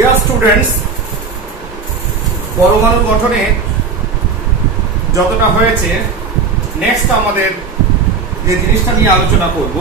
Dear students, পরমাণু গঠনে যতটা হয়েছে, নেক্সট আমাদের যে জিনিসটা নিয়ে আলোচনা করব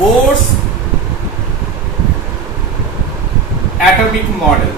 Bohr's অ্যাটমিক মডেল,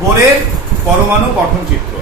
বোরের পরমাণু গঠন চিত্র।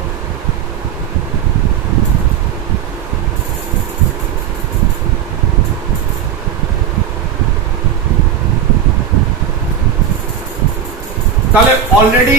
তাহলে অলরেডি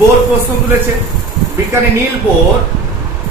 বোর প্রশ্ন তুলেছে, বিজ্ঞানী নীল বোর।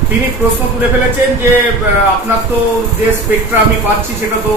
তিনি প্রশ্ন তুলে ফেলেছেন যে আপনার তো যে স্পেকট্রা আমি পাচ্ছি সেটা তো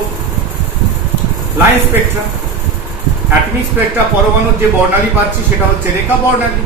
লাইন স্পেকট্রা, অ্যাটমিক স্পেকট্রা, পরমাণুর যে বর্ণালী পাচ্ছি সেটা হচ্ছে রেখা বর্ণালী।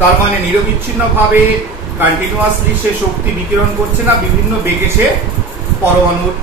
তার মানে নিরবিচ্ছিন্ন ভাবে কন্টিনিউয়াসলি সে শক্তি বিকিরণ করছে না, বিভিন্ন বেগে সে পরমাণুর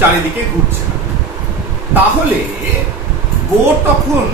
চারিদিকে ঘুরছে না। তাহলে বোর তখন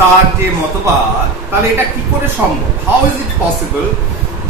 তার যে মতবাদ, তাহলে এটা কি করে সম্ভব? হাউ ইজ ইট পসিবল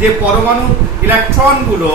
যে পরমাণুর ইলেকট্রন গুলো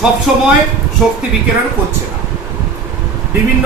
সবসময় শক্তি বিকিরণ করছে না, বিভিন্ন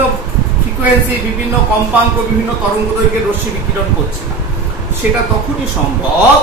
ফ্রিকোয়েন্সি, বিভিন্ন কম্পাঙ্ক, বিভিন্ন তরঙ্গ দৈর্ঘ্যের রশ্মি বিকিরণ করছে না? সেটা তখনই সম্ভব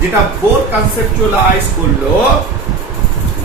যেটা বোর কনসেপচুয়ালাইজ করলো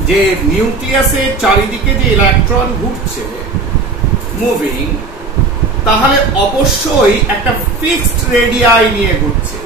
যে নিউক্লিয়াসের চারিদিকে যে ইলেকট্রন ঘুরছে, মুভিং, তাহলে অবশ্যই একটা ফিক্সড রেডিয়াই নিয়ে ঘুরছে,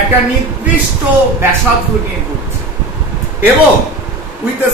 একটা নির্দিষ্ট ব্যাসার্ধ নিয়ে ঘুরছে, এবং with a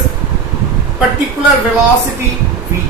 particular velocity V,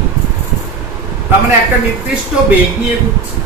তার মানে একটা নির্দিষ্ট বেগ নিয়ে ঘুরছে,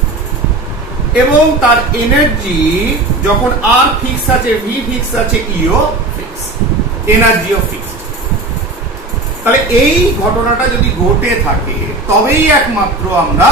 এবং তার এনার্জি যখন আর ফিক্স আছে, ভি ফিক্স আছে, ইও ফিক্স, এনার্জিও ফিক্সড। তাহলে এই ঘটনাটা যদি ঘটে থাকে তবেই একমাত্র আমরা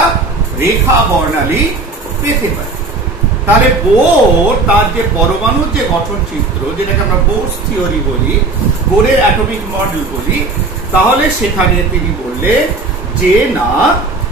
রেখা বর্ণালী পেতে পারি। তাহলে বোর তার যে পরমাণুর যে গঠন চিত্র, যেটাকে আমরা বোরস থিওরি বলি, বোরের অ্যাটমিক মডেল বলি, তাহলে সেখানে তিনি বললেন যে না,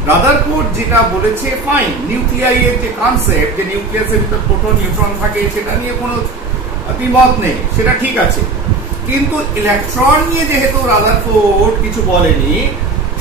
রাদারফোর্ড যেটা বলেছে ফাইন, নিউক্লিয়াই এর যে কনসেপ্ট, যে নিউক্লিয়াসের ভিতর প্রোটন নিউট্রন থাকে, সেটা নিয়ে কোনো দ্বিমত নেই, সেটা ঠিক আছে। কিন্তু ইলেকট্রন নিয়ে যেহেতু রাদারফোর্ড কিছু বলেনি,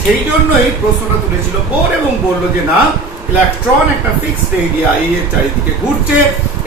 সেই জন্যই প্রশ্নটা তুলেছিল বোর এবং বলল যে না, ইলেকট্রন একটা ফিক্সড এরিয়া এর চারিদিকে ঘুরছে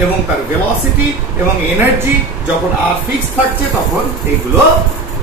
এবং তার ভেলোসিটি এবং এনার্জি যখন আর ফিক্স থাকছে তখন এগুলো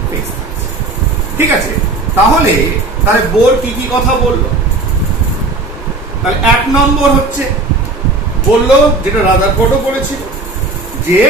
ফিক্স থাকছে। ঠিক আছে, তাহলে বোর কি কি কথা বললো? তাহলে এক নম্বর হচ্ছে বললো, যেটা রাদারফোর্ডও বলেছিল, যে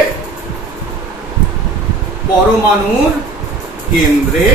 পরমাণুর কেন্দ্রে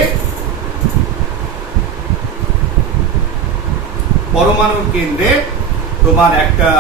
তোমার একটা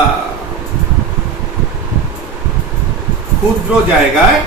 ক্ষুদ্র জায়গায়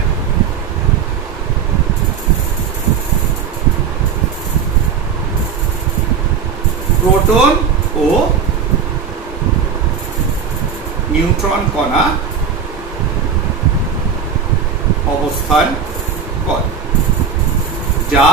প্রোটন ও নিউট্রন কণা অবস্থান করে, যা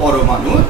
পরমাণুর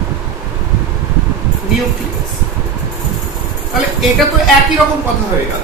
নিউক্লিয়াস। তাহলে এটা তো একই রকম কথা হয়ে গেল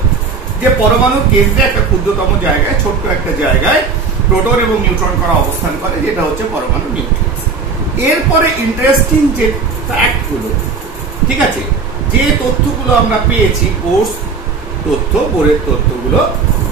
যে পরমাণুর কেন্দ্রে একটা ক্ষুদ্রতম জায়গায়, ছোট্ট একটা জায়গায় প্রোটন এবং নিউট্রন কণা অবস্থান করে, যেটা হচ্ছে পরমাণুর নিউক্লিয়াস। এরপরে ইন্টারেস্টিং যে ফ্যাক্ট গুলো, ঠিক আছে, যে তথ্যগুলো আমরা পেয়েছি, বোরস তথ্য, বোরের তথ্যগুলো,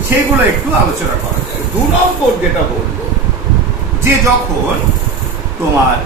সেগুলো একটু আলোচনা করা যায়। 2 নম্বর যেটা বলবো, যে যখন তোমার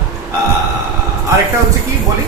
আরেকটা হচ্ছে কি বলি,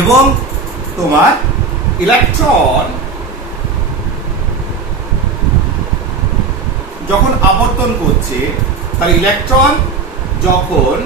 এবং তোমার ইলেকট্রন যখন আবর্তন করছে, তাহলে ইলেকট্রন যখন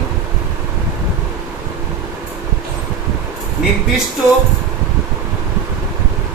নির্দিষ্ট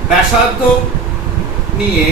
ব্যাসার্ধ নিয়ে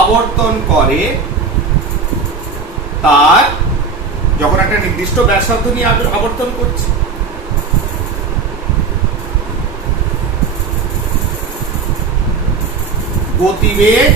আবর্তন করে, তার যখন একটা নির্দিষ্ট ব্যাসার্ধ নিয়ে আবর্তন করছে, গতিবেগ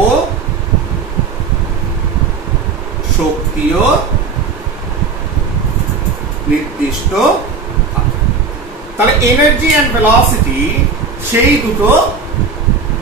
ও শক্তিও নির্দিষ্ট। তাহলে এনার্জি এন্ড ভেলোসিটি সেই দুটো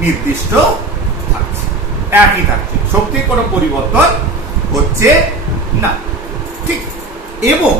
নির্দিষ্ট থাকছে, একই থাকছে, শক্তির কোনো পরিবর্তন হচ্ছে না। ঠিক, এবং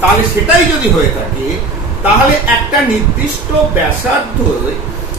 তাহলে সেটাই যদি হয়ে থাকে তাহলে একটা নির্দিষ্ট ব্যাসার্ধ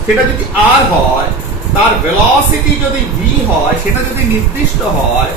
সেটা যদি আর হয়, তার ভেলোসিটি যদি ভি হয়, সেটা যদি নির্দিষ্ট হয়,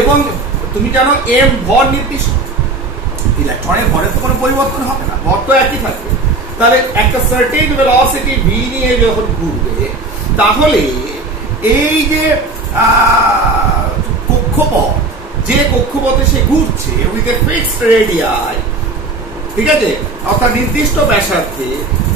এবং তুমি জানো এম ভর নির্দিষ্ট, ইলেকট্রনের ভরের তো কোনো পরিবর্তন হবে না, ভর তো একই থাকবে। তাহলে একটা সার্টেন ভেলোসিটি ভি নিয়ে যখন ঘুরবে, তাহলে এই যে কক্ষপথ, যে কক্ষপথে সে ঘুরছে উইথ এ ফিক্সড রেডিয়াই, ঠিক আছে, অর্থাৎ নির্দিষ্ট ব্যাসার্ধে,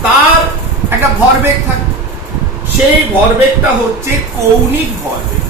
তার একটা ভরবেগ থাকে। সেই ভরবেগটা হচ্ছে কৌণিক ভরবেগ।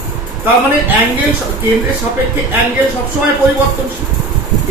তার মানে অ্যাঙ্গেল, কেন্দ্রের সাপেক্ষে অ্যাঙ্গেল সবসময় পরিবর্তনশীল।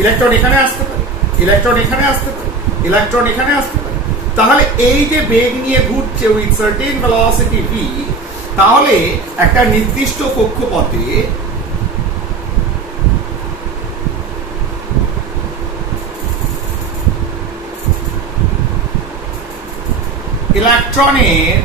ইলেকট্রন এখানে আসতে পারে, ইলেকট্রন এখানে আসতে পারে, ইলেকট্রন এখানে আসতে পারে। তাহলে এই যে বেগ নিয়ে ঘুরছে উইথ সার্টেন ভেলোসিটি ভি, তাহলে একটা নির্দিষ্ট কক্ষপথে ইলেকট্রনের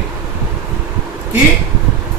কি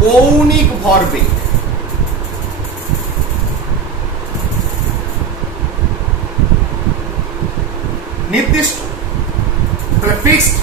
কৌণিক ভরবেগ নির্দিষ্ট, ফিক্সড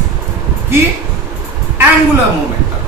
কি অ্যাঙ্গুলার মোমেন্টাম।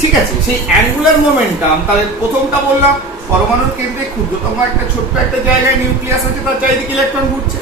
ঠিক আছে, সেই অ্যাঙ্গুলার মোমেন্টাম, তাহলে প্রথমটা বললাম পরমাণুর কেন্দ্রে ক্ষুদ্রতম একটা ছোট্ট একটা জায়গায় নিউক্লিয়াস আছে, তার চারিদিকে ইলেকট্রন ঘুরছে।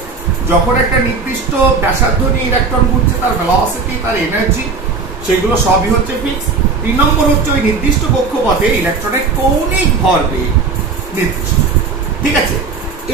যখন একটা নির্দিষ্ট ব্যাসার্ধ নিয়ে ইলেকট্রন ঘুরছে, তার ভেলোসিটি, তার এনার্জি, সেগুলো সবই হচ্ছে ফিক্স। 3 নম্বর হচ্ছে ওই নির্দিষ্ট কক্ষপথে ইলেকট্রনের কৌণিক ভরবেগ নির্দিষ্ট। ঠিক আছে,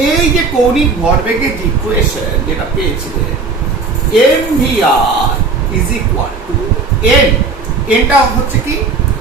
এই যে কৌণিক ভরবেগের যে ইকুয়েশন যেটা পেয়েছিলেন, mvr is equal two n, এনটা হচ্ছে কি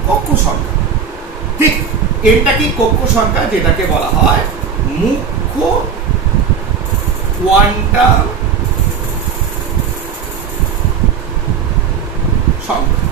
কক্ষ সংখ্যা। ঠিক, এনটা কি কক্ষ সংখ্যা, যেটাকে বলা হয় মুখ্য কোয়ান্টাম সংখ্যা।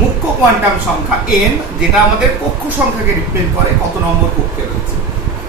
মুখ্য কোয়ান্টাম সংখ্যা n, যেটা আমাদের কক্ষ সংখ্যাকে রিপ্রেজেন্ট করে, কত নম্বর কক্ষে রয়েছে।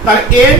তাহলে n,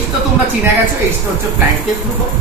h তো তোমরা চিনে গেছো, h টা হচ্ছে প্ল্যাঙ্কের ধ্রুবক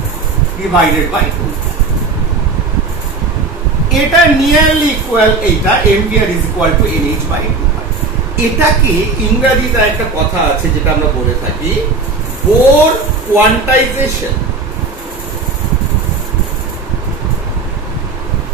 ডিভাইডেড বাই 2। এটা নিয়ারলি ইকুয়াল, এইটা mvr is equal to nh by 2। এটাকে ইংরেজিতে একটা কথা আছে যেটা আমরা বলে থাকি বোর কোয়ান্টাইজেশন।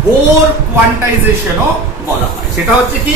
বোর কোয়ান্টাইজেশনও বলা হয়। সেটা হচ্ছে কি,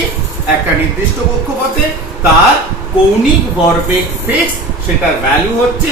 একটা নির্দিষ্ট কক্ষপথে তার কৌণিক ভরবেগ ফিক্স, সেটার ভ্যালু হচ্ছে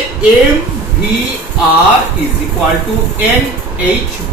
mvr is equal to nh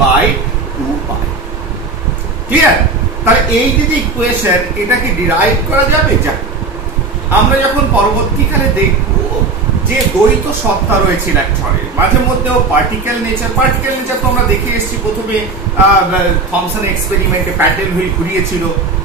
by 2 pi. Clear? তাহলে এই যে ইকুয়েশন, এটাকে ডিরাইভ করা যাবে। যা আমরা যখন পরবর্তীকালে দেখব যে দ্বৈত সত্তা রয়েছে ইলেকট্রনের, মাঝে মধ্যেও পার্টিকেল নেচার তো আমরা দেখে এসেছি। প্রথমে থমসন এক্সপেরিমেন্টে প্যাডেল হুইল ঘুরিয়েছিল,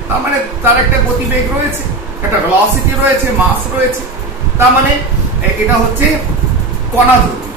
তার মানে তার একটা গতিবেগ রয়েছে, একটা ভেলোসিটি রয়েছে, মাস রয়েছে, তার মানে এটা হচ্ছে কণাধ্রুবী।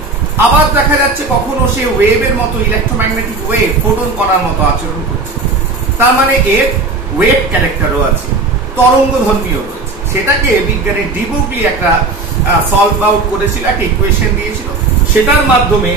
আবার দেখা যাচ্ছে কখনো সে ওয়েভের মতো, ইলেকট্রোম্যাগনেটিক ওয়েভ ফোটন কণার মতো আচরণ করছে, তার মানে এর ওয়েভ ক্যারেক্টারও আছে, তরঙ্গধর্মীও রয়েছে। সেটাকে বিজ্ঞানী ডি ব্রগলি একটা সলভ আউট করেছিল, একটা ইকুয়েশন দিয়েছিল, সেটার মাধ্যমে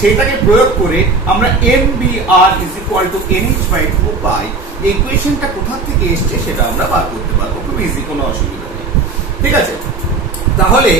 সেটাকে প্রয়োগ করে আমরা mvr is equal to nh by 2 pi. এই ইকুয়েশনটা কোথা থেকে এসছে সেটা আমরা বার করতে পারবো, খুব ইজি, কোনো অসুবিধা নেই। ঠিক আছে, তাহলে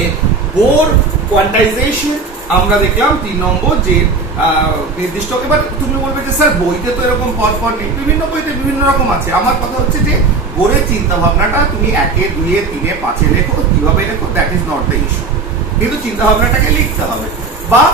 বোর কোয়ান্টাইজেশন আমরা দেখলাম 3 নম্বর, যে নির্দিষ্ট। এবার তুমি বলবে যে স্যার বইতে তো এরকম পরপর নেই, বিভিন্ন বইতে বিভিন্ন রকম আছে। আমার কথা হচ্ছে যে বোরের চিন্তা ভাবনাটা তুমি 1, 2, 3, 5 লেখো, কিভাবে লেখো, that is not the issue, কিন্তু চিন্তা ভাবনাটাকে লিখতে হবে বা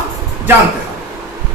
জানতে হবে।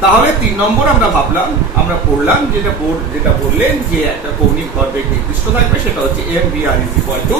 তাহলে 3 নম্বর আমরা ভাবলাম, আমরা পড়লাম যেটা বোর্ড যেটা বললেন যে একটা কৌণিক ভরবেগ নির্দিষ্ট থাকবে, সেটা হচ্ছে mvr is equal to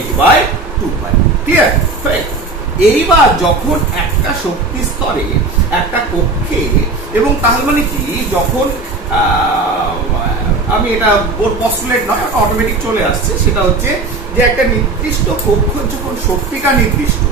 nh by 2 pi. Clear? এইবার যখন একটা শক্তি স্তরে, একটা কক্ষে, এবং তার মানে কি, যখন আমি এটা বোর পস্টুলেট নয়, অটোমেটিক চলে আসছে, সেটা হচ্ছে যে একটা নির্দিষ্ট কক্ষ যখন শক্তিটা নির্দিষ্ট,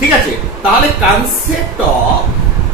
ঠিক আছে, তাহলে কনসেপ্ট অফ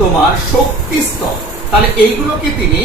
তোমার শক্তি স্তর, তাহলে এইগুলোকে তিনি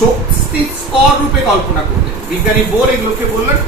শক্তি স্তর রূপে কল্পনা করলেন। বিজ্ঞানী বোর এগুলোকে বললেন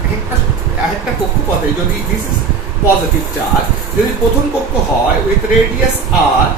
একটা কক্ষপথে যদি দিস ইজ পজিটিভ চার্জ, যদি প্রথম কক্ষ হয় উইথ রেডিয়াস r,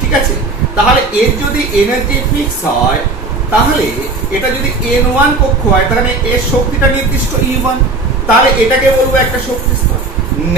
ঠিক আছে, তাহলে এর যদি এনার্জি ফিক্স হয়, তাহলে এটা যদি N1 কক্ষ হয় তাহলে এর শক্তিটা নির্দিষ্ট E1, তাহলে এটাকে বলবো একটা শক্তি স্তর।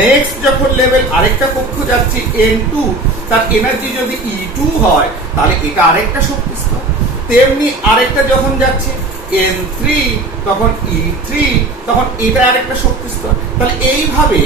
নেক্সট যখন লেভেল আরেকটা কক্ষ যাচ্ছে N2, তার এনার্জি যদি E2 হয় তাহলে এটা আরেকটা শক্তি স্তর। তেমনি আরেকটা যখন যাচ্ছে N3 তখন E3, তখন এটা আরেকটা শক্তি স্তর। তাহলে এইভাবে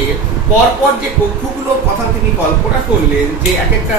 পরপর যে কক্ষগুলোর কথা তিনি কল্পনা করলেন, যে এক একটা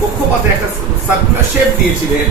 কক্ষপথে একটা সার্কুলার শেপ দিয়েছিলেন,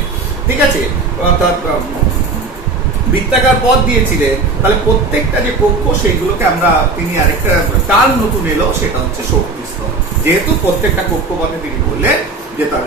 ঠিক আছে, অর্থাৎ বৃত্তাকার পথ দিয়েছিলেন, তাহলে প্রত্যেকটা যে কক্ষ সেইগুলোকে আমরা তিনি আরেকটা টার্ম নতুন এলো, সেটা হচ্ছে শক্তি স্তর। যেহেতু প্রত্যেকটা কক্ষপথে তিনি বললেন যে তার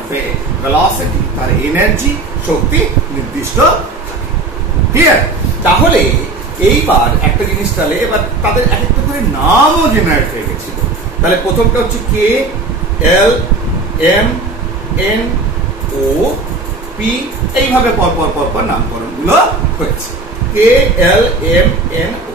ভেলোসিটি, তার এনার্জি, শক্তি নির্দিষ্ট। ক্লিয়ার? তাহলে এইবার একটা জিনিস, তাহলে এবার তাদের এক একটা করে নামও জেনারেট হয়ে গেছিল। তাহলে প্রথমটা হচ্ছে কে, এল, এম, এন, ও, পি, এইভাবে পরপর নামকরণ গুলো হয়েছে। কে, এল, এম, এন, ও।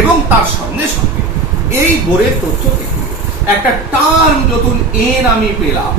এবং তার সঙ্গে সঙ্গে এই বোরের তথ্য থেকে একটা টার্ম নতুন এন আমি পেলাম,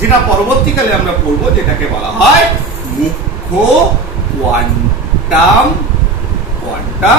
যেটা পরবর্তীকালে আমরা পড়বো, যেটাকে বলা হয় মুখ্য কোয়ান্টাম সংখ্যা।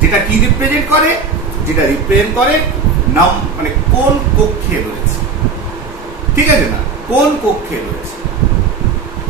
যেটা কি রিপ্রেজেন্ট করে? যেটা রিপ্রেজেন্ট করে নাম, মানে কোন কক্ষে রয়েছে, ঠিক আছে না, কোন কক্ষে রয়েছে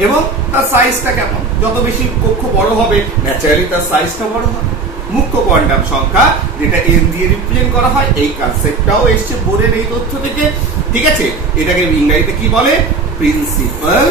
এবং তার সাইজটা কেমন। যত বেশি কক্ষ বড় হবে ন্যাচারালি তার সাইজটা বড় হবে। মুখ্য কোয়ান্টাম সংখ্যা, যেটা এন দিয়ে রিপ্রেজেন্ট করা হয়, এই কনসেপ্টটাও এসছে বোরের এই তথ্য থেকে, ঠিক আছে। এটাকে ইংরেজিতে কি বলে? Principal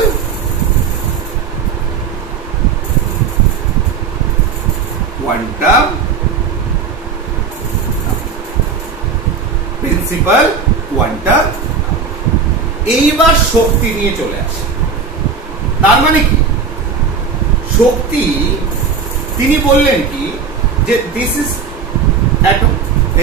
quantum, principal quantum. এইবার শক্তি নিয়ে চলে আসে। তার মানে কি? শক্তি তিনি বললেন কি, যে দিস ইজ অ্যাটম,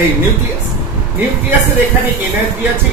এই নিউক্লিয়াস, নিউক্লিয়াসের এখানে এনার্জি আছে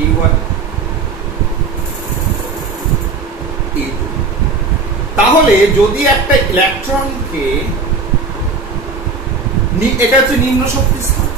E1, E2। তাহলে যদি একটা ইলেকট্রনকে, এটা হচ্ছে নিম্ন শক্তি স্তর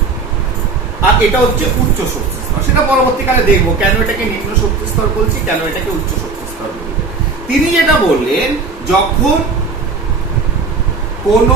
আর এটা হচ্ছে উচ্চ শক্তি স্তর, সেটা পরবর্তীকালে দেখবো কেন এটাকে নিম্ন শক্তি স্তর বলছি, কেন এটাকে উচ্চ শক্তি স্তর বলছি। তিনি যেটা বললেন, যখন কোন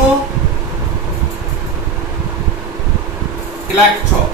ইলেকট্রন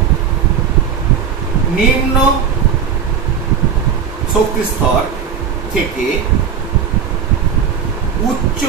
নিম্ন শক্তি স্তর থেকে উচ্চ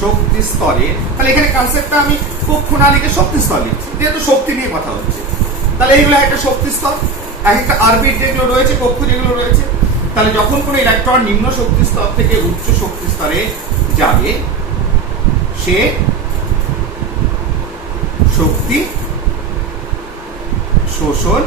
শক্তি স্তরে, তাহলে এখানে কনসেপ্টটা আমি কক্ষ না লিখে শক্তি স্তর লিখছি, যেহেতু শক্তি নিয়ে কথা হচ্ছে। তাহলে এইগুলো একটা শক্তি স্তর, এক একটা অরবিট যেগুলো রয়েছে, কক্ষ যেগুলো রয়েছে। তাহলে যখন কোন ইলেকট্রন নিম্ন শক্তি স্তর থেকে উচ্চ শক্তি স্তরে যাবে, সে শক্তি শোষণ,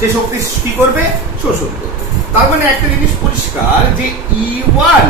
যে শক্তি কি করবে? শোষণ করবে। তার মানে একটা জিনিস পরিষ্কার, যে E1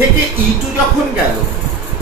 থেকে E2 যখন গেল,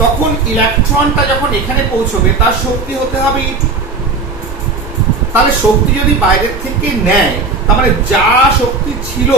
তখন ইলেকট্রনটা যখন এখানে পৌঁছবে তার শক্তি হতে হবে E2। তাহলে শক্তি যদি বাইরের থেকে নেয়, তার মানে যা শক্তি ছিল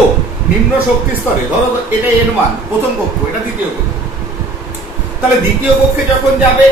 নিম্ন শক্তি স্তরে, ধরো এটা N1 প্রথম কক্ষ, এটা দ্বিতীয় কক্ষ, তাহলে দ্বিতীয় কক্ষে যখন যাবে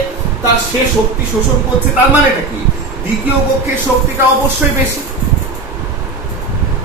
তার সে শক্তি শোষণ করছে। তার মানেটা কি? দ্বিতীয় কক্ষের শক্তিটা অবশ্যই বেশি।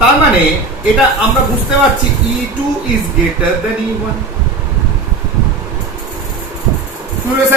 তার মানে এটা আমরা বুঝতে পারছি E2 is greater than E1।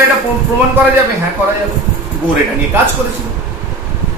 এটা প্রমাণ করা যাবে? হ্যাঁ, করা যাবে। বোর এটা নিয়ে কাজ করেছিল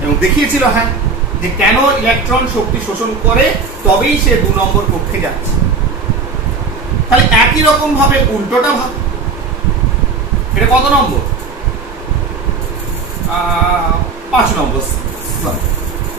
এবং দেখিয়েছিল, হ্যাঁ, যে কেন ইলেকট্রন শক্তি শোষণ করে, তবেই সে 2 নম্বর কক্ষে যাচ্ছে। তাহলে একই রকম ভাবে উল্টোটা ভাব, এটা কত নম্বর? 5 নম্বর,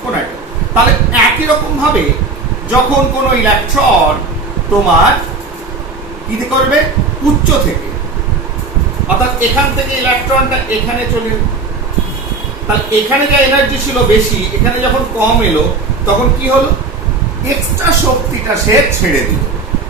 কোন একটা। তাহলে একই রকম ভাবে যখন কোন ইলেকট্রন তোমার কি করবে? উচ্চ থেকে, অর্থাৎ এখান থেকে ইলেকট্রনটা এখানে চলে, তাহলে এখানে যা এনার্জি ছিল বেশি, এখানে যখন কম এলো, তখন কি হলো? এক্সট্রা শক্তিটা সে ছেড়ে দিল।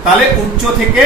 তাহলে উচ্চ থেকে,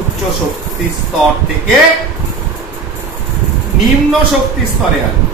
উচ্চ শক্তি স্তর থেকে নিম্ন শক্তি স্তরে আসবে,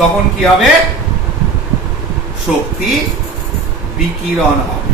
তখন কি হবে? শক্তি বিকিরণ হবে।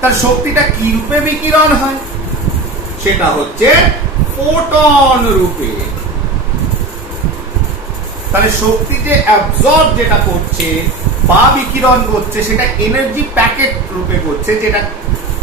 তার শক্তিটা কি রূপে বিকিরণ হয়? সেটা হচ্ছে ফোটন রূপে। তাহলে শক্তি যে অ্যাবজর্ব যেটা করছে বা বিকিরণ করছে সেটা এনার্জি প্যাকেট রূপে করছে, যেটা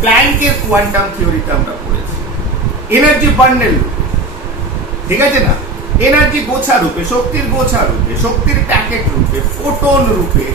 প্ল্যাঙ্কের কোয়ান্টাম থিওরিতে আমরা পড়েছি, এনার্জি বান্ডেল, ঠিক আছে না, এনার্জি গোছা রূপে, শক্তির গোছা রূপে, শক্তির প্যাকেট রূপে, ফোটন রূপে,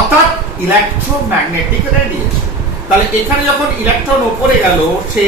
অর্থাৎ ইলেকট্রোম্যাগনেটিক রেডিয়েশন। তাহলে এখানে যখন ইলেকট্রন উপরে গেল সে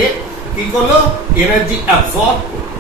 কি করলো, এনার্জি অ্যাবজর্ব করলো,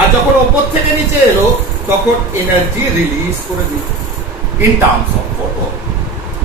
আর যখন উপর থেকে নিচে এলো তখন এনার্জি রিলিজ করে দিল in terms of photon,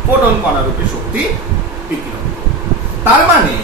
photon কণা রূপে শক্তি বিকিরণ। তার মানে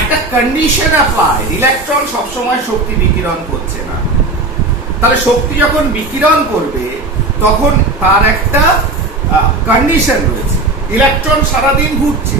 একটা কন্ডিশন অ্যাপ্লাই, ইলেকট্রন সবসময় শক্তি বিকিরণ করছে না। তাহলে শক্তি যখন বিকিরণ করবে তখন তার একটা কন্ডিশন রয়েছে। ইলেকট্রন সারাদিন ঘুরছে,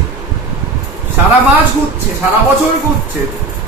সারা মাস ঘুরছে, সারা বছর ঘুরছে,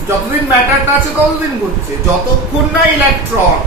যতদিন ম্যাটারটা আছে ততদিন ঘুরছে। যতক্ষণ না ইলেকট্রন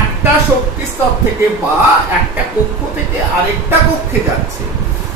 একটা শক্তি স্তর থেকে বা একটা কক্ষ থেকে আরেকটা কক্ষে যাচ্ছে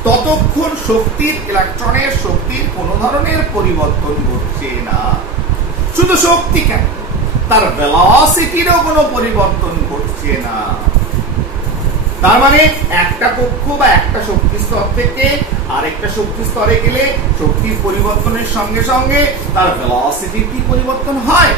ততক্ষণ শক্তির, ইলেকট্রনের শক্তির কোন ধরনের পরিবর্তন ঘটছে না। শুধু শক্তি কেন, তার ভেলোসিটিরও কোনো পরিবর্তন ঘটছে না। তার মানে একটা কক্ষ বা একটা শক্তি স্তর থেকে আরেকটা শক্তি স্তরে গেলে শক্তির পরিবর্তনের সঙ্গে সঙ্গে তার ভেলোসিটির কি পরিবর্তন হয়?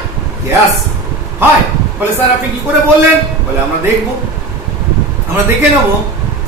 ইয়েস, হয়। বলে স্যার আপনি কি করে বললেন? বলে আমরা দেখব, আমরা দেখে নেব।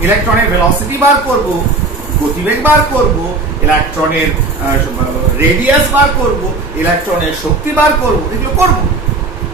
ইলেকট্রনের ভেলোসিটি বার করব, গতিবেগ বার করব, ইলেকট্রনের রেডিয়াস বার করব, ইলেকট্রনের শক্তি বার করব, এগুলো করব।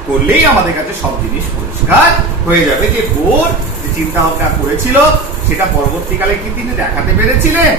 করলেই আমাদের কাছে সব জিনিস পরিষ্কার হয়ে যাবে যে বোর যে চিন্তা ভাবনা করেছিল সেটা পরবর্তীকালে কি তিনি দেখাতে পেরেছিলেন?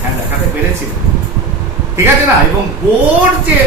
হ্যাঁ, দেখাতে পেরেছিলেন, ঠিক আছে না। এবং বোর যে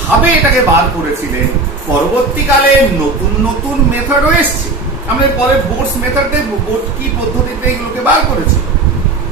ভাবে এটাকে বার করেছিলেন, পরবর্তীকালে নতুন নতুন মেথডও এসছে। আমাদের পরে বোর্স মেথড দেখবো, বোর কি পদ্ধতিতে এগুলোকে বার করেছিল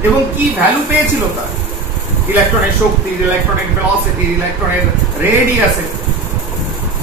এবং কি ভ্যালু পেয়েছিল তার, ইলেকট্রনের শক্তি, ইলেকট্রনের ভেলোসিটি, ইলেকট্রনের রেডিয়াসের,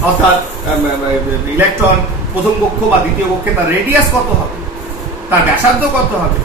অর্থাৎ ইলেকট্রন প্রথম কক্ষ বা দ্বিতীয় কক্ষে তার রেডিয়াস কত হবে, তার ব্যাসার্ধ কত হবে।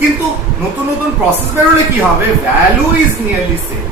কিন্তু নতুন নতুন প্রসেস বেরোলে কি হবে, ভ্যালু ইজ নিয়ারলি সেম।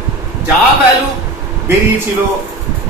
যা ভ্যালু বেরিয়েছিল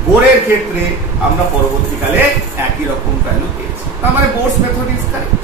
বোরের ক্ষেত্রে আমরা পরবর্তীকালে একই রকম ভ্যালু পেয়েছি। তার মানে বোরস মেথড ইজ কারেক্ট,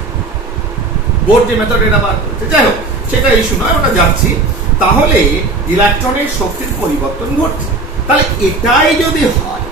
বোর যে মেথড এটা বার করেছে। যাই হোক, সেটা ইস্যু নয়, ওটা যাচ্ছি। তাহলে ইলেকট্রনের শক্তির পরিবর্তন ঘটছে। তাহলে এটাই যদি হয়,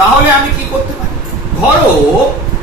তাহলে আমি কি করতে পারি? ধরো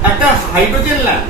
একটা হাইড্রোজেন ল্যাম্প,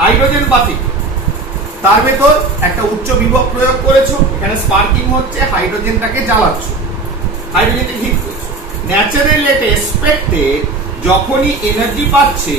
হাইড্রোজেন বাতি, তার ভেতর একটা উচ্চ বিভব প্রয়োগ করেছো, এখানে স্পার্কিং হচ্ছে, হাইড্রোজেনটাকে জ্বালাচ্ছ, হাইড্রোজেনকে হিট করছো। ন্যাচারালি এটা এক্সপেক্টেড যখনই এনার্জি পাচ্ছে,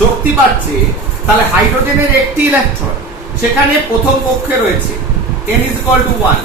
শক্তি পাচ্ছে, তাহলে হাইড্রোজেনের একটি ইলেকট্রন সেখানে প্রথম কক্ষে রয়েছে, n = 1,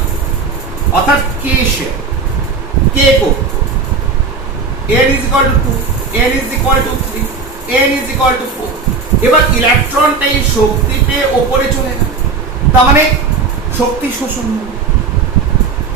অর্থাৎ k শেপ, k কক্ষ, n = 2, n = 3, n = 4। এবার ইলেকট্রনটা এই শক্তি পেয়ে ওপরে চলে গেল, তার মানে শক্তি শোষণ হল।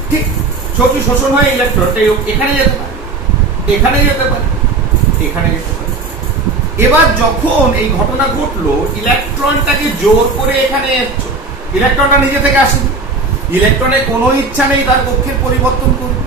ঠিক, শক্তি শোষণ হয়ে ইলেকট্রনটা এখানে যেতে পারে, এখানে যেতে পারে, এখানে যেতে পারে। এবার যখন এই ঘটনা ঘটলো, ইলেকট্রনটাকে জোর করে এখানে এসছো, ইলেকট্রনটা নিজে থেকে আসেনি, ইলেকট্রনের কোনো ইচ্ছা নেই তার কক্ষের পরিবর্তন করবে।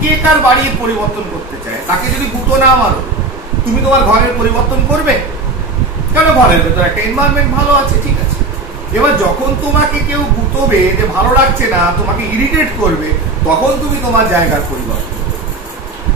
কে কার বাড়ির পরিবর্তন করতে চায়? তাকে যদি গুঁতো না মারো, তুমি তোমার ঘরের পরিবর্তন করবে কেন? ঘরের ভেতর একটা এনভায়রনমেন্ট ভালো আছে, ঠিক আছে। এবার যখন তোমাকে কেউ গুঁতোবে, যে ভালো লাগছে না, তোমাকে ইরিটেট করবে, তখন তুমি তোমার জায়গার পরিবর্তন করবে।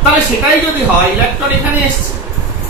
তাহলে সেটাই যদি হয়, ইলেকট্রন এখানে এসছে,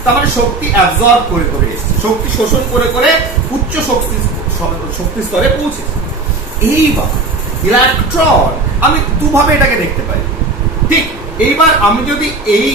তার মানে শক্তি অ্যাবজর্ব করে করে এসছে, শক্তি শোষণ করে করে উচ্চ শক্তি স্তরে পৌঁছেছে। এইবার ইলেকট্রন আমি দুভাবে এটাকে দেখতে পারি। ঠিক, এইবার আমি যদি এই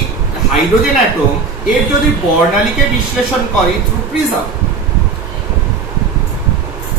হাইড্রোজেন অ্যাটম এর যদি বর্ণালীকে বিশ্লেষণ করি থ্রু প্রিজম,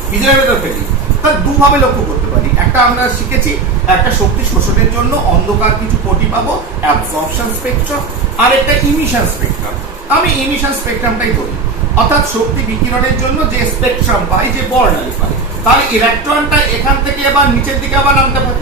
প্রিজমের ভেতর ফেলি, তার দুভাবে লক্ষ্য করতে পারি। একটা আমরা শিখেছি, একটা শক্তি শোষণের জন্য অন্ধকার কিছু পটি পাবো, অ্যাবজর্পশন স্পেকট্রাম, আর একটা ইমিশন স্পেকট্রাম। আমি ইমিশন স্পেকট্রামটাই ধরি, অর্থাৎ শক্তি বিকিরণের জন্য যে স্পেকট্রাম পাই, যে বর্ণালী পাই। তাহলে ইলেকট্রনটা এখান থেকে এবার নিচের দিকে আবার নামতে পারে,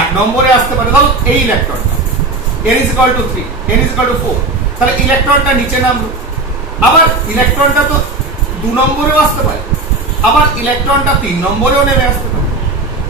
1 নম্বরে আসতে পারে। ধরো এই ইলেকট্রনটা n = 3, n = 4, তাহলে ইলেকট্রনটা নিচে নামলো। আবার ইলেকট্রনটা তো 2 নম্বরেও আসতে পারে, আবার ইলেকট্রনটা 3 নম্বরেও নেমে আসতে পারে।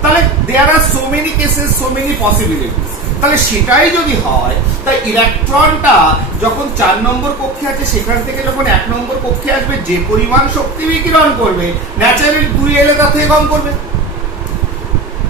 তাহলে there are so many cases, so many possibilities. তাহলে সেটাই যদি হয়, তাই ইলেকট্রনটা যখন 4 নম্বর কক্ষে আছে সেখান থেকে যখন 1 নম্বর কক্ষে আসবে, যে পরিমাণ শক্তি বিকিরণ করবে, ন্যাচারালি 2 এলে তার থেকে কম করবে,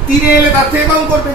3 এলে তার থেকে কম করবে।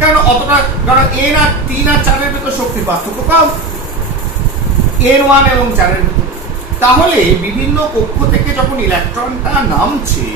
কেন অতটা? কারণ n আর 3 আর 4 এর ভেতর শক্তির পার্থক্য কম, n1 এবং 4 এর ভেতর। তাহলে বিভিন্ন কক্ষ থেকে যখন ইলেকট্রনটা নামছে,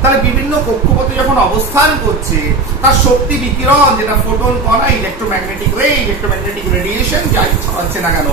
তাহলে বিভিন্ন কক্ষপথে যখন অবস্থান করছে, তার শক্তি বিকিরণ, যেটা ফোটন কণা, ইলেকট্রোম্যাগনেটিক ওয়েভ, ইলেকট্রোম্যাগনেটিক রেডিয়েশন যাই ছড়াচ্ছে না কেন,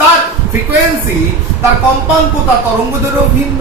তার ফ্রিকোয়েন্সি, তার কম্পাঙ্ক, তার তরঙ্গদৈর্ঘ্য ভিন্ন।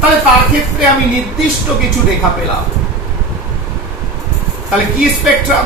তাহলে তার ক্ষেত্রে আমি নির্দিষ্ট কিছু রেখা পেলাম। তাহলে কি স্পেকট্রাম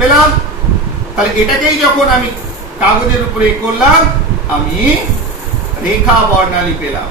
পেলাম? তাহলে এটাকেই যখন আমি কাগজের উপরে করলাম, আমি রেখা বর্ণালী পেলাম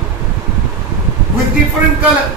উইথ ডিফারেন্ট কালার।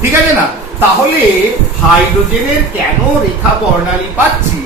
ঠিক আছে না? তাহলে হাইড্রোজেনের কেন রেখা বর্ণালী পাচ্ছি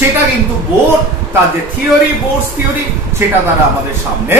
সেটা কিন্তু বোর তার যে থিওরি, বোরস থিওরি, সেটা দ্বারা আমাদের সামনে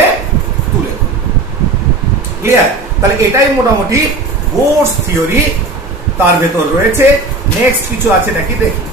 তুলে ধরবে। ক্লিয়ার? তাহলে এটাই মোটামুটি বোরস থিওরি, তার ভেতর রয়েছে। নেক্সট কিছু আছে নাকি দেখি।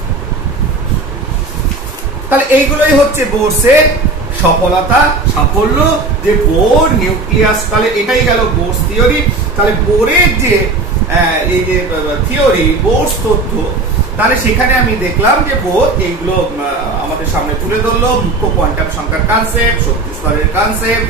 তাহলে এইগুলোই হচ্ছে বোরসের সফলতা, সাফল্য, যে বোর নিউক্লিয়াস। তাহলে এটাই গেল বোরস থিওরি। তাহলে বোরের যে এই যে থিওরি, বোরস তথ্য, তাহলে সেখানে আমি দেখলাম যে বোর এইগুলো আমাদের সামনে তুলে ধরলো। মুখ্য কোয়ান্টাম সংখ্যার কনসেপ্ট, শক্তি স্তরের কনসেপ্ট,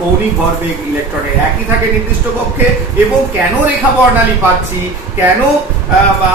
কৌণিক ভরবেগ ইলেকট্রনের একই থাকে নির্দিষ্ট কক্ষে, এবং কেন রেখা বর্ণালী পাচ্ছি, কেন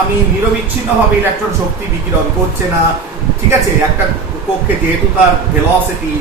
আমি নিরবিচ্ছিন্নভাবে ইলেকট্রন শক্তি বিকিরণ করছে না। ঠিক আছে? একটা কক্ষে যেহেতু তার ভেলোসিটি,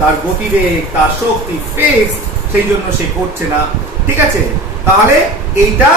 তার গতিবেগ, তার শক্তি ফিক্সড, সেই জন্য সে করছে না। ঠিক আছে? তাহলে এইটা,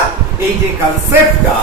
এই যে কনসেপ্টটা,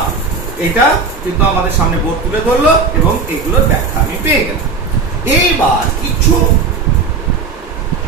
এটা কিন্তু আমাদের সামনে বোর্ড তুলে ধরলো এবং এগুলোর ব্যাখ্যা আমি পেয়ে গেলাম। এইবার কিছু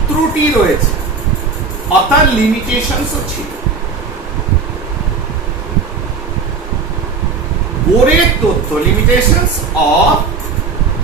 ত্রুটি রয়েছে, অর্থাৎ লিমিটেশনসও ছিল। বোরের তথ্য, লিমিটেশনস অফ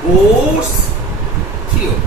বোরস থিওরি,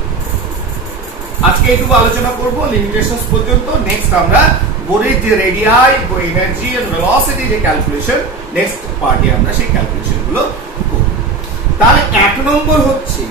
আজকে এইটুকু আলোচনা করব লিমিটেশনস পর্যন্ত। নেক্সট আমরা বোরের যে রেডিয়াই, এনার্জি এন্ড ভেলোসিটি যে ক্যালকুলেশন, নেক্সট পার্টে আমরা সেই ক্যালকুলেশন গুলো করব। তাহলে 1 নম্বর হচ্ছে,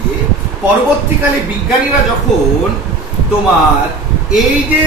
পরবর্তীকালে বিজ্ঞানীরা যখন তোমার এই যে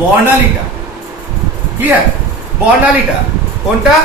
বর্ণালীটা, ক্লিয়ার? বর্ণালীটা কোনটা?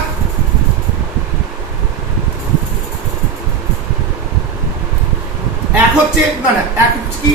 এক হচ্ছে, না না, এক কি,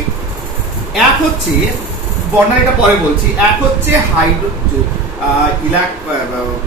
এক হচ্ছে বর্ণালীটা পরে বলছি। এক হচ্ছে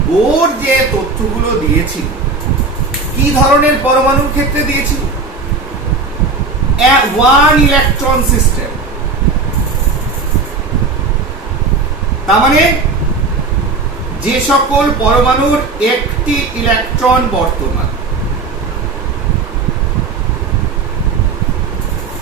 বোর যে তথ্যগুলো দিয়েছিল, কি ধরনের পরমাণুর ক্ষেত্রে দিয়েছিল? 1 ইলেকট্রন সিস্টেম। তার মানে যে সকল পরমাণুর একটি ইলেকট্রন বর্তমান,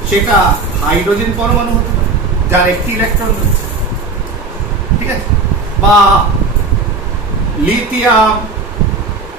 সেটা হাইড্রোজেন পরমাণু হতে পারে যার একটি ইলেকট্রন রয়েছে, ঠিক আছে, বা লিথিয়াম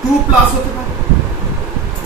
2+ হতে পারে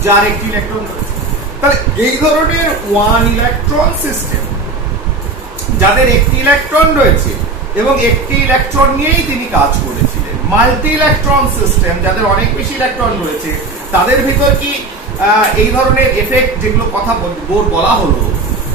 যার একটি ইলেকট্রন রয়েছে। তাহলে এই ধরনের 1 ইলেকট্রন সিস্টেম, যাদের একটি ইলেকট্রন রয়েছে এবং একটি ইলেকট্রন নিয়েই তিনি কাজ করেছিলেন। মাল্টি ইলেকট্রন সিস্টেম, যাদের অনেক বেশি ইলেকট্রন রয়েছে, তাদের ভিতর কি এই ধরনের এফেক্ট, যেগুলো কথা বলা হলো,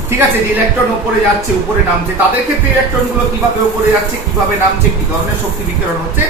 ঠিক আছে, যে ইলেকট্রন উপরে যাচ্ছে, উপরে নামছে, তাদের ক্ষেত্রে ইলেকট্রন গুলো কিভাবে উপরে যাচ্ছে, কিভাবে নামছে, কি ধরনের শক্তি বিকিরণ হচ্ছে,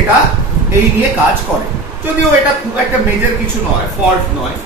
এটা এই নিয়ে কাজ করে। যদিও এটা খুব একটা মেজর কিছু নয়, ফল্ট নয়,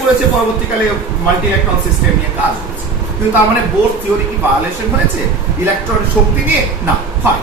করেছে পরবর্তীকালে মাল্টি ইলেকট্রন সিস্টেম নিয়ে কাজ হচ্ছে। কিন্তু তার মানে বোর থিওরি কি ভায়োলেশন হয়েছে ইলেকট্রন শক্তি নিয়ে? না, হয়।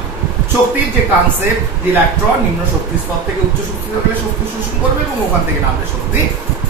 শক্তির যে কনসেপ্ট, ইলেকট্রন নিম্ন শক্তি স্তর থেকে উচ্চ শক্তি স্তরে শক্তি শোষণ করবে এবং ওখান থেকে নামলে শক্তি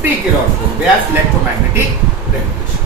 বিকিরণ করবে, অ্যাজ ইলেকট্রোম্যাগনেটিক রেডিয়েশন।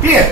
ক্লিয়ার?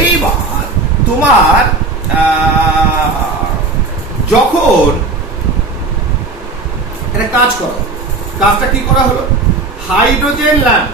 এইবার তোমার যখন এটা কাজ করা, কাজটা কি করা হলো? হাইড্রোজেন ল্যাম্প,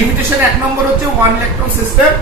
লিমিটেশন 1 নম্বর হচ্ছে 1 ইলেকট্রন সিস্টেম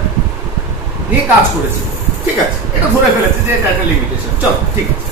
নিয়ে কাজ করেছে। ঠিক আছে, এটা ধরে ফেলেছে যে এটা একটা লিমিটেশন। চলো, ঠিক আছে।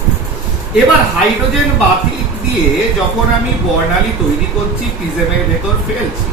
এবার হাইড্রোজেন বাতি দিয়ে যখন আমি বর্ণালী তৈরি করছি, প্রিজমের ভেতর ফেলছি,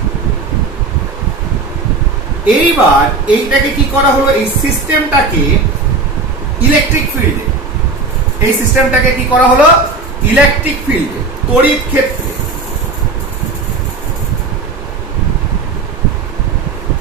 এইবার এইটাকে কি করা হলো? এই সিস্টেমটাকে ইলেকট্রিক ফিল্ডে, এই সিস্টেমটাকে কি করা হলো? ইলেকট্রিক ফিল্ডে, তড়িৎ ক্ষেত্রে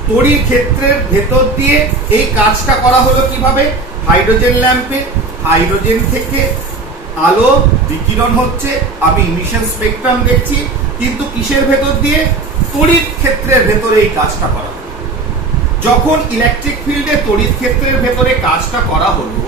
তড়িৎ ক্ষেত্রের ভেতর দিয়ে এই কাজটা করা হলো কিভাবে? হাইড্রোজেন ল্যাম্পে হাইড্রোজেন থেকে আলো বিকিরণ হচ্ছে, আমি ইমিশন স্পেকট্রাম দেখছি, কিন্তু কিসের ভেতর দিয়ে? তড়িৎ ক্ষেত্রের ভেতরে এই কাজটা করা হলো। যখন ইলেকট্রিক ফিল্ডে তড়িৎ ক্ষেত্রের ভেতরে কাজটা করা হলো,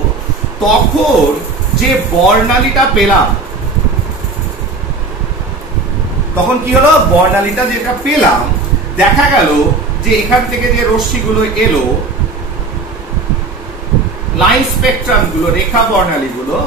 তখন যে বর্ণালীটা পেলাম, তখন কি হলো? বর্ণালীটা যেটা পেলাম, দেখা গেল যে এখান থেকে যে রশ্মিগুলো এলো, লাইন স্পেকট্রাম গুলো, রেখা বর্ণালী গুলো,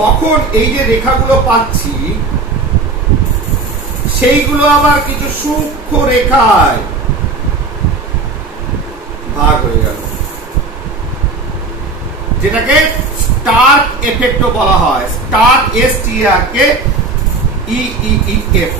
তখন এই যে রেখাগুলো পাচ্ছি, সেইগুলো আবার কিছু সূক্ষ্ম রেখায় ভাগ হয়ে গেল, যেটাকে স্টার্ক এফেক্টও বলা হয়। স্টার্ক, STAR কে EEF,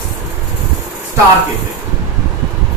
স্টার্ক এফেক্ট।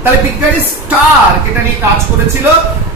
তাহলে বিজ্ঞানী স্টার্ক এটা নিয়ে কাজ করেছিল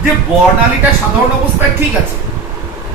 যে বর্ণালীটা সাধারণ অবস্থায় ঠিক আছে,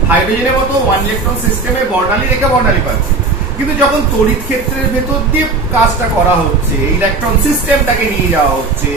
হাইড্রোজেনের মতো ওয়ান ইলেকট্রন সিস্টেমে বর্ণালী রেখে বর্ণালী পাচ্ছে, কিন্তু যখন তড়িৎ ক্ষেত্রের ভেতর দিয়ে কাজটা করা হচ্ছে, ইলেকট্রন সিস্টেমটাকে নিয়ে যাওয়া হচ্ছে,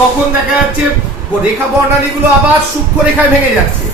তখন দেখা যাচ্ছে রেখা বর্ণালীগুলো আবার সূক্ষ্ম রেখায় ভেঙে যাচ্ছে।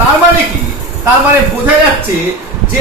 তার মানে কি? তার মানে বোঝা যাচ্ছে যে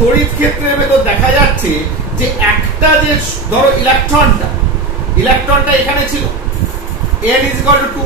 তড়িৎ ক্ষেত্রের ভেতর দেখা যাচ্ছে যে একটা যে ধরো ইলেকট্রনটা এখানে ছিল, n = 2,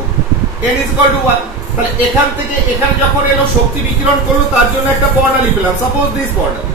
n = 1, তাহলে এখান থেকে এখানে যখন এলো শক্তি বিকিরণ করলো, তার জন্য একটা বর্ণালী পেলাম, সাপোজ দিস বর্ণালী।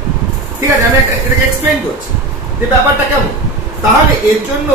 ঠিক আছে, আমি এটাকে এক্সপ্লেইন করছি যে ব্যাপারটা কেমন। তাহলে এর জন্য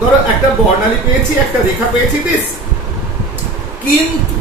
ধরো একটা বর্ণালী পেয়েছি, একটা রেখা পেয়েছি দিস, কিন্তু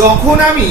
যখন আমি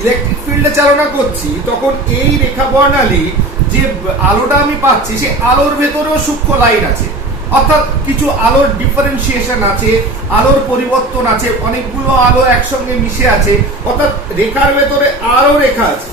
ইলেকট্রিক ফিল্ডে চালনা করছি, তখন এই রেখা বর্ণালী যে আলোটা আমি পাচ্ছি, সেই আলোর ভেতরেও সূক্ষ্ম লাইন আছে, অর্থাৎ কিছু আলোর ডিফারেন্সিয়েশন আছে, আলোর পরিবর্তন আছে, অনেকগুলো আলো একসঙ্গে মিশে আছে, অর্থাৎ রেখার ভেতরে আরো রেখা আছে।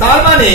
তার মানে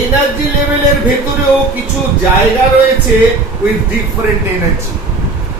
এনার্জি লেভেলের ভেতরেও কিছু জায়গা রয়েছে উইথ ডিফারেন্ট এনার্জি,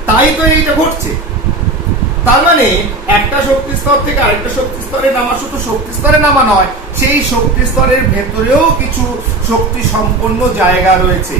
তাই তো এইটা ঘটছে। তার মানে একটা শক্তি স্তর থেকে আরেকটা শক্তি স্তরে নামা শুধু শক্তি স্তরে নামা নয়, সেই শক্তি স্তরের ভেতরেও কিছু শক্তি সম্পন্ন জায়গা রয়েছে,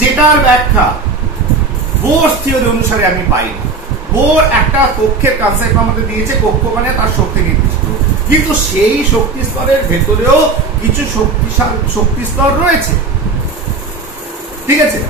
যেটার ব্যাখ্যা বোর থিওরি অনুসারে আমি পাই না। বোর একটা কক্ষের কনসেপ্ট আমাদের দিয়েছে, কক্ষ মানে তার শক্তি নির্দিষ্ট, কিন্তু সেই শক্তি স্তরের ভেতরেও কিছু শক্তি স্তর রয়েছে, ঠিক আছে,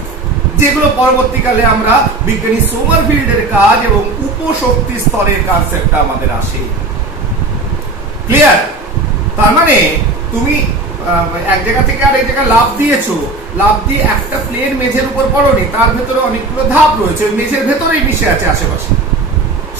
যেগুলো পরবর্তীকালে আমরা বিজ্ঞানী সোমারফিল্ডের কাজ এবং উপশক্তি স্তরের কনসেপ্টটা আমাদের আসে। ক্লিয়ার? তার মানে তুমি এক জায়গা থেকে আর এক জায়গায় লাফ দিয়েছো, লাফ দিয়ে একটা প্লেন মেঝের উপর পড়োনি, তার ভেতরে অনেকগুলো ধাপ রয়েছে, ওই মেঝের ভেতরেই মিশে আছে আশেপাশে।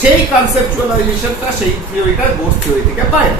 সেই কনসেপচুয়ালাইজেশনটা সেই থিওরিটা বোর থিওরি থেকে পায়।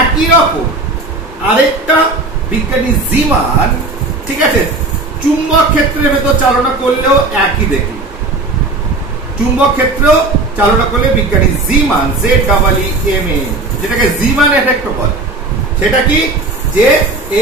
একই রকম আরেকটা বিজ্ঞানী জিমান, ঠিক আছে, চুম্বক ক্ষেত্রের ভেতর চালনা করলেও একই দেখি। চুম্বক ক্ষেত্রেও চালনা করলে বিজ্ঞানী জিমান, ZEEMAN, যেটাকে জিমান এফেক্ট বলে, সেটা কি? যে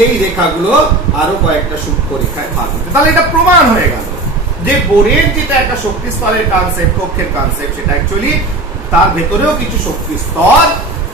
এই রেখাগুলো আরো কয়েকটা সূক্ষ্ম রেখায় ভাগ হচ্ছে। তাহলে এটা প্রমাণ হয়ে গেল যে বোরের যেটা একটা শক্তি স্তরের কনসেপ্ট, কক্ষের কনসেপ্ট, সেটা অ্যাকচুয়ালি তার ভেতরেও কিছু শক্তি স্তর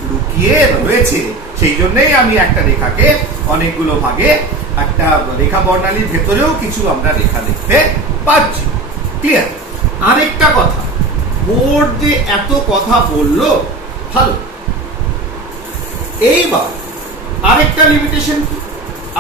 লুকিয়ে রয়েছে। সেই জন্যই আমি একটা রেখাকে অনেকগুলো ভাগে, একটা রেখা বর্ণালীর ভেতরেও কিছু আমরা রেখা দেখতে পাচ্ছি। ক্লিয়ার? আরেকটা কথা, বোর যে এত কথা বললো, ভালো, এইবার আরেকটা লিমিটেশন,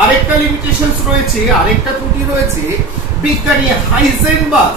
আরেকটা লিমিটেশনস রয়েছে, আরেকটা ত্রুটি রয়েছে। বিজ্ঞানী হাইজেনবার্গ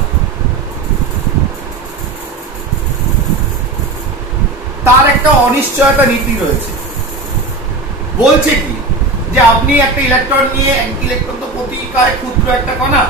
তার একটা অনিশ্চয়তা নীতি রয়েছে। বলছে কি? যে আপনি একটা ইলেকট্রন নিয়ে, ইলেকট্রন তো প্রতি ইকায় ক্ষুদ্র একটা কণা,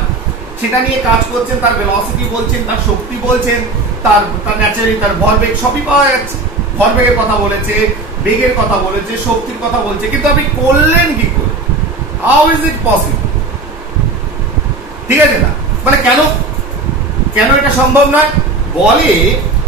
সেটা নিয়ে কাজ করছেন, তার ভেলোসিটি বলছেন, তার শক্তি বলছেন, তার ন্যাচারালি তার ভরবেগ সবই পাওয়া যাচ্ছে। ভরবেগের কথা বলেছে, বেগের কথা বলেছে, শক্তির কথা বলছে, কিন্তু আপনি করলেন কি করে? How is it possible? ঠিক আছে না? মানে কেন কেন এটা সম্ভব নয়? বলে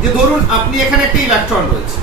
যে ধরুন আপনি এখানে একটা ইলেকট্রন রয়েছে,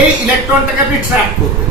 এই ইলেকট্রনটাকে আপনি ট্র্যাক করবেন,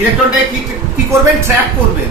ইলেকট্রনটাকে কি করবেন? ট্র্যাক করবেন,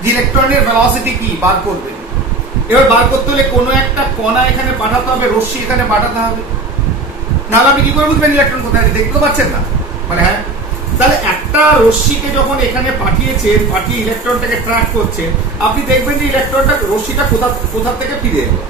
যে ইলেকট্রনের ভেলোসিটি কি বার করবেন। এবার বার করতে হলে কোনো একটা কণা এখানে পাঠাতে হবে, রশ্মি এখানে পাঠাতে হবে, নাহলে আপনি কি করে বুঝবেন ইলেকট্রন কোথায়? দেখতে পাচ্ছেন না, মানে হ্যাঁ। তাহলে একটা রশ্মিকে যখন এখানে পাঠিয়ে ইলেকট্রনটাকে ট্র্যাক করছে, আপনি দেখবেন যে ইলেকট্রনটা রশ্মিটা কোথা থেকে ফিরে এলো,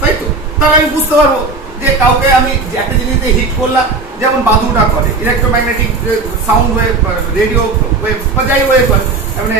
তাই তো? তাহলে আমি বুঝতে পারবো যে কাউকে আমি একটা জিনিসে হিট করলাম, যেমন বাদুড়া করে electromagnetic sound wave, radio wave বা যাই ওয়েভ, মানে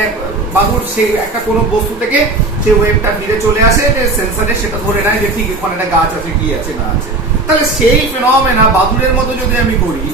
বাদুড় সেই একটা কোনো বস্তু থেকে সেই ওয়েভটা ফিরে চলে আসে, যে সেন্সারে সেটা ধরে নেয় যে ঠিক এখানে একটা গাছ আছে, কি আছে না আছে। তাহলে সেই ফেনোমেনা বাদুড়ের মতো যদি আমি করি,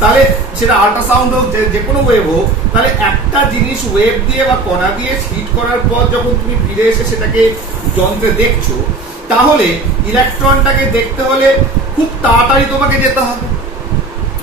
তাহলে সেটা আল্ট্রাসাউন্ড হোক, যে কোনো ওয়েভ হোক, তাহলে একটা জিনিস ওয়েভ দিয়ে বা কণা দিয়ে হিট করার পর যখন তুমি ফিরে এসে সেটাকে যন্ত্রে দেখছো, তাহলে ইলেকট্রনটাকে দেখতে হলে খুব তাড়াতাড়ি তোমাকে যেতে হবে,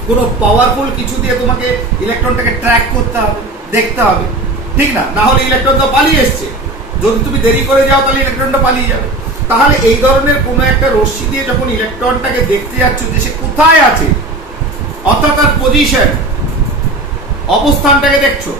কোনো পাওয়ারফুল কিছু দিয়ে তোমাকে ইলেকট্রনটাকে ট্র্যাক করতে হবে, দেখতে হবে, ঠিক না? না হলে ইলেকট্রন তো পালিয়ে এসছে, যদি তুমি দেরি করে যাও তাহলে ইলেকট্রনটা পালিয়ে যাবে। তাহলে এই ধরনের কোনো একটা রশ্মি দিয়ে যখন ইলেকট্রনটাকে দেখতে যাচ্ছ যে সে কোথায় আছে, অর্থাৎ তার পজিশন, অবস্থানটাকে দেখছো,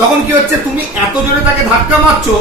তখন কি হচ্ছে, তুমি এত জোরে তাকে ধাক্কা মারছো,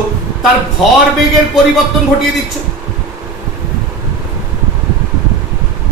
তার ভর বেগের পরিবর্তন ঘটিয়ে দিচ্ছ।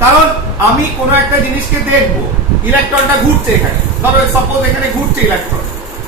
কারণ আমি কোনো একটা জিনিসকে দেখবো, ইলেকট্রনটা ঘুরছে এখানে, ধরো সাপোজ এখানে ঘুরছে ইলেকট্রন,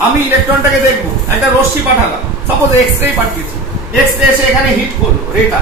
আমি ইলেকট্রনটাকে দেখবো, একটা রশ্মি পাঠালাম, সাপোজ এক্স রে পাঠিয়েছি, এক্স রে এসে এখানে হিট করলো, রেটা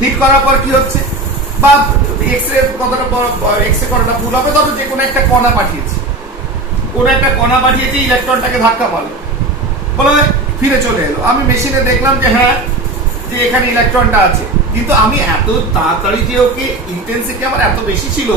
হিট করার পর কি হচ্ছে, বা এক্স রে কতটা ভুল হবে, ধরো যে কোনো একটা কণা পাঠিয়েছি, ইলেকট্রনটাকে ধাক্কা মারলো, বলে ফিরে চলে এলো, আমি মেশিনে দেখলাম যে হ্যাঁ, যে এখানে ইলেকট্রনটা আছে, কিন্তু আমি এত তাড়াতাড়ি যে ওকে ইন্টেন্সিটি আমার এত বেশি ছিল,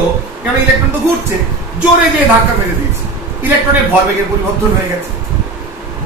কারণ ইলেকট্রন তো ঘুরছে, জোরে যে ধাক্কা মেরে দিয়েছি, ইলেকট্রনের ভরবেগের পরিবর্তন হয়ে গেছে।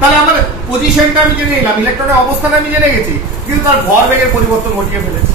তাহলে আমার পজিশনটা আমি জেনে নিলাম, ইলেকট্রনের অবস্থান আমি জেনে গেছি, কিন্তু তার ভরবেগের পরিবর্তন ঘটিয়ে ফেলেছি।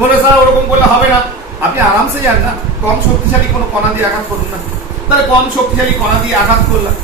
বলে স্যার ওরকম করলে হবে না, আপনি আরামসে যান না, কম শক্তিশালী কোনো কণা দিয়ে আঘাত করুন না। তাহলে কম শক্তিশালী কণা দিয়ে আঘাত করলাম,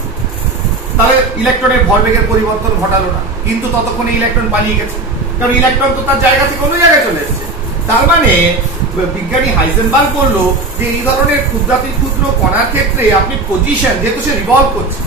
তাহলে ইলেকট্রনের ভরবেগের পরিবর্তন ঘটালো না, কিন্তু ততক্ষণে ইলেকট্রন পালিয়ে গেছে, কারণ ইলেকট্রন তো তার জায়গা থেকে অন্য জায়গায় চলে এসেছে। তার মানে বিজ্ঞানী হাইজেনবার্গ বললো যে এই ধরনের ক্ষুদ্রাতি ক্ষুদ্র কণার ক্ষেত্রে আপনি পজিশন, যেহেতু সে রিভলভ করছে,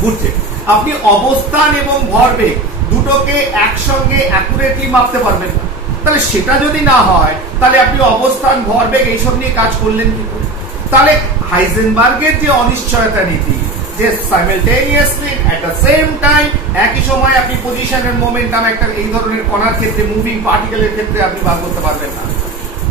ঘুরছে, আপনি অবস্থান এবং ভরবেগ দুটোকে একসঙ্গে অ্যাকুরেটলি মাপতে পারবেন না। তাহলে সেটা যদি না হয়, তাহলে আপনি অবস্থান, ভরবেগ এইসব নিয়ে কাজ করলেন কি করে? তাহলে হাইজেনবার্গের যে অনিশ্চয়তা নীতি, যে simultaneously at the same time একই সময় আপনি পজিশন এন্ড মোমেন্টাম একটা এই ধরনের কণার ক্ষেত্রে, মুভিং পার্টিকেলের ক্ষেত্রে আপনি বার করতে পারবেন না,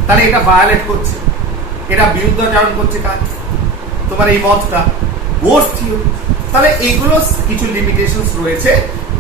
তাহলে এটা ভায়োলেট করছে, এটা বিরুদ্ধাচরণ করছে কাজ তোমার এই মতটা, বোরস থিওরি। তাহলে এইগুলো কিছু লিমিটেশনস রয়েছে,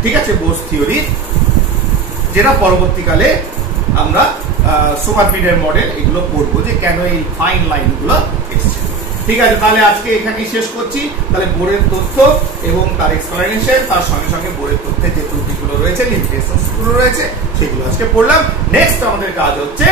ঠিক আছে, বোরস থিওরি, যেটা পরবর্তীকালে আমরা সুপারফিডের মডেল এগুলো পড়বো, যে কেন এই ফাইন লাইন গুলো এসছে। ঠিক আছে, তাহলে আজকে এখানেই শেষ করছি। তাহলে বোরের তথ্য এবং তার এক্সপ্লেনেশন, তার সঙ্গে সঙ্গে বোরের তথ্যে যে ত্রুটিগুলো রয়েছে, লিমিটেশনস গুলো রয়েছে, সেগুলো আজকে পড়লাম। নেক্সট আমাদের কাজ হচ্ছে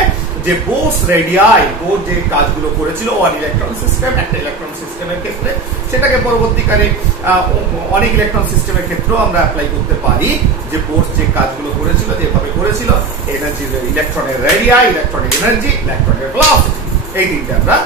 যে বোরস রেডিয়াই, বোর যে কাজগুলো করেছিল ওয়ান ইলেকট্রন সিস্টেম, একটা ইলেকট্রন সিস্টেমের ক্ষেত্রে, সেটাকে পরবর্তীকালে অনেক ইলেকট্রন সিস্টেমের ক্ষেত্রেও আমরা অ্যাপ্লাই করতে পারি, যে বোরস যে কাজগুলো করেছিল, যেভাবে করেছিল, এনার্জি, ইলেকট্রনের রেডিয়াই, ইলেকট্রনের এনার্জি, ইলেকট্রনের ভেলোসিটি, এই তিনটা আমরা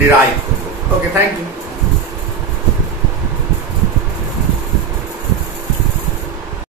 ডিরাইভ করবো। ওকে, থ্যাংক ইউ।